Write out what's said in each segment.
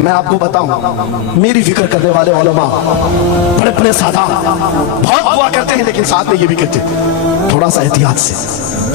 मैं आपको बताऊं, मेरी फिक्र करने वाले उलमा बड़े बड़े सादा बहुत दुआ करते हैं, लेकिन साथ में ये भी कहते हैं थोड़ा सा एहतियात से,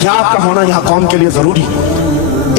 क्या आपका होना यहाँ कौम के लिए जरूरी,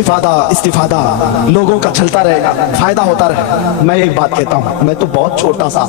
इफादा इस्तिफादा लोगों का चलता रहेगा, फायदा होता रहेगा। मैं एक बात कहता हूँ, मैं तो बहुत छोटा सा,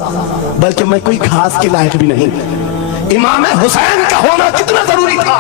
बल्कि मैं कोई घास के लायक भी नहीं, इमाम हुसैन का होना कितना जरूरी था।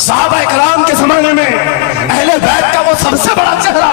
सहाबा इकराम के जमाने में अहले बैत का वो सबसे बड़ा चेहरा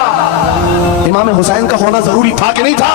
इमाम हुसैन का होना जरूरी था कि नहीं था।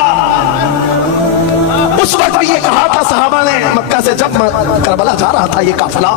उस वक्त भी ये कहा था सहाबा ने, मक्का से जब करबला जा रहा था ये काफिला,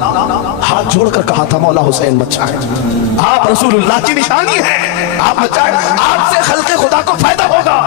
हाथ जोड़कर कहा था मौला हुसैन मत जाए, आप रसूलुल्लाह की निशानी है, आप मत जाए, आपसे खल्के खुदा को फायदा होगा।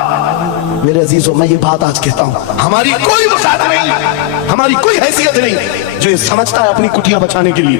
मेरे अजीजों, मैं ये बात आज कहता हूँ, हमारी कोई वकात नहीं, हमारी कोई हैसियत नहीं जो ये समझता है अपनी कुटिया बचाने के लिए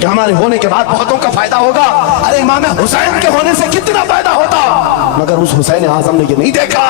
कि हमारे होने के बाद बहुतों का फायदा होगा। अरे इमाम हुसैन के होने से कितना फायदा होता, मगर उस हुसैन आजम ने ये नहीं देखा,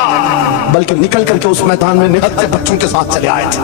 बल्कि निकल करके उस मैदान में निहत्थे बच्चों के साथ चले आए थे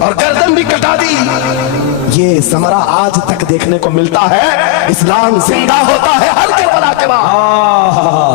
और गर्दन भी कटा दी। ये समरा आज तक देखने को मिलता है, इस्लाम जिंदा होता है हर करबला के बाद।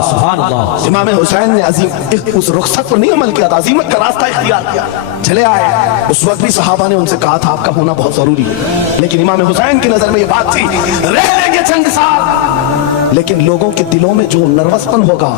सुभान अल्लाह। इमाम हुसैन ने अजीम उस रुखसत पर नहीं अमल किया था, अजीमत का रास्ता इख्तियार किया, चले आए। उस वक्त भी सहाबा ने उनसे कहा था आपका होना बहुत जरूरी है, लेकिन इमाम हुसैन की नजर में ये बात थी रह लेंगे चंद साल, लेकिन लोगों के दिलों में जो नर्वसपन होगा,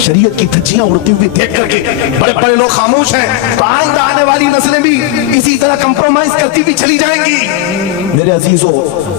शरीयत की धज्जियां उड़ती हुई देख करके बड़े बड़े लोग खामोश हैं, तो आइंदा आने वाली नस्लें भी इसी तरह कंप्रोमाइज करती भी चली जाएंगी। मेरे अजीजों,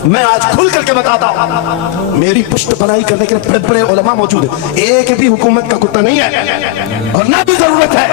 मैं आज खुल करके बताता हूं, मेरी पुष्ट बनाई करने के लिए बड़े बड़े उलमा मौजूद है, एक भी हुकूमत का कुत्ता नहीं है और ना भी जरूरत है।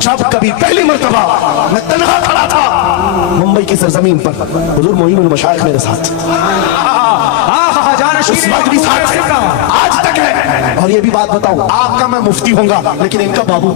जब कभी पहली मर्तबा मैं तन्हा खड़ा था मुंबई की सरजमीन पर, हुजूर मोइनुल मशाइख मेरे साथ, उस वक्त भी साथ है, आज तक है। और ये भी बात बताऊं, आपका मैं मुफ्ती होऊंगा, लेकिन इनका बाबू,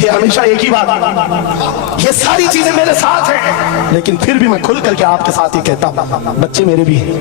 ये हमेशा एक ही बात, ये सारी चीजें मेरे साथ हैं, लेकिन फिर भी मैं खुल करके आपके साथ ये कहता हूं, बच्चे मेरे भी हैं,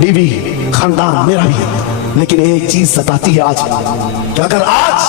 बीवी खानदान मेरा भी है, लेकिन एक चीज सताती है आज कि अगर आज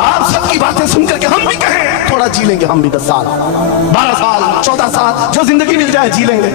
आप सबकी बातें सुन करके हम भी कहें थोड़ा जी लेंगे, हम भी 10 साल 12 साल 14 साल जो जिंदगी मिल जाए जी लेंगे,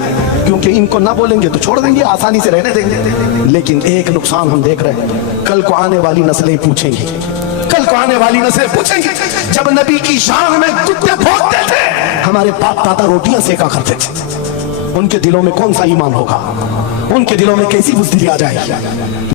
क्योंकि इनको ना बोलेंगे तो छोड़ देंगे, आसानी से रहने देंगे। लेकिन एक नुकसान हम देख रहे हैं, कल को आने वाली नस्लें पूछेंगी, कल को आने वाली नस्लें पूछेंगी, जब नबी की शान में कुत्ते भौंकते थे, हमारे बाप दादा रोटियां सेका करते थे, उनके दिलों में कौन सा ईमान होगा, उनके दिलों में कैसी बुज़दिली आ जाएगी।